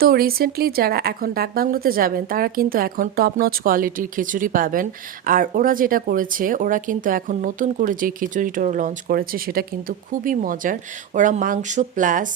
তো রিসেন্টলি যারা এখন ডাকবাংলোতে যাবেন তারা কিন্তু এখন টপ নচ কোয়ালিটির খিচুড়ি পাবেন। আর ওরা যেটা করেছে, ওরা কিন্তু এখন নতুন করে যে খিচুড়িটা ওরা লঞ্চ করেছে সেটা কিন্তু খুবই মজার। ওরা মাংস প্লাস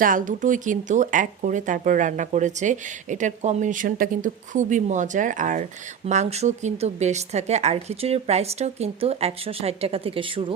চাল দুটোই কিন্তু এক করে তারপর রান্না করেছে। এটার কম্বিনেশনটা কিন্তু খুবই মজার, আর মাংসও কিন্তু বেশ থাকে। আর খিচুড়ির প্রাইসটাও কিন্তু 160 টাকা থেকে শুরু।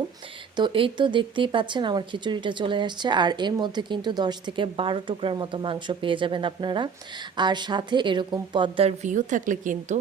তো এই তো দেখতেই পাচ্ছেন আমার খিচুড়িটা চলে আসছে, আর এর মধ্যে কিন্তু 10 থেকে 12 টুকরার মতো মাংস পেয়ে যাবেন আপনারা। আর সাথে এরকম পদ্মার ভিউ থাকলে কিন্তু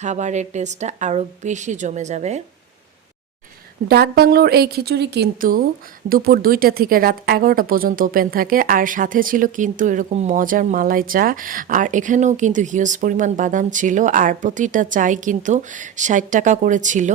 খাবারের টেস্টটা আরও বেশি জমে যাবে। ডাকবাংলোর এই খিচুড়ি কিন্তু দুপুর 2টা থেকে রাত 11টা পর্যন্ত ওপেন থাকে। আর সাথে ছিল কিন্তু এরকম মজার মালাই চা, আর এখানেও কিন্তু হিউজ পরিমাণ বাদাম ছিল, আর প্রতিটা চাই কিন্তু 60 টাকা করে ছিল।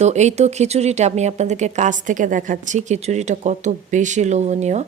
তো এই তো খিচুড়িটা আমি আপনাদেরকে কাছ থেকে দেখাচ্ছি, খিচুড়িটা কত বেশি লোভনীয়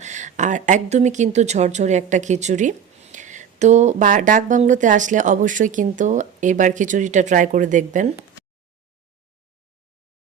আর একদমই কিন্তু ঝরঝরে একটা খিচুড়ি। তো ডাকবাংলোতে আসলে অবশ্যই কিন্তু এবার খিচুড়িটা ট্রাই করে দেখবেন।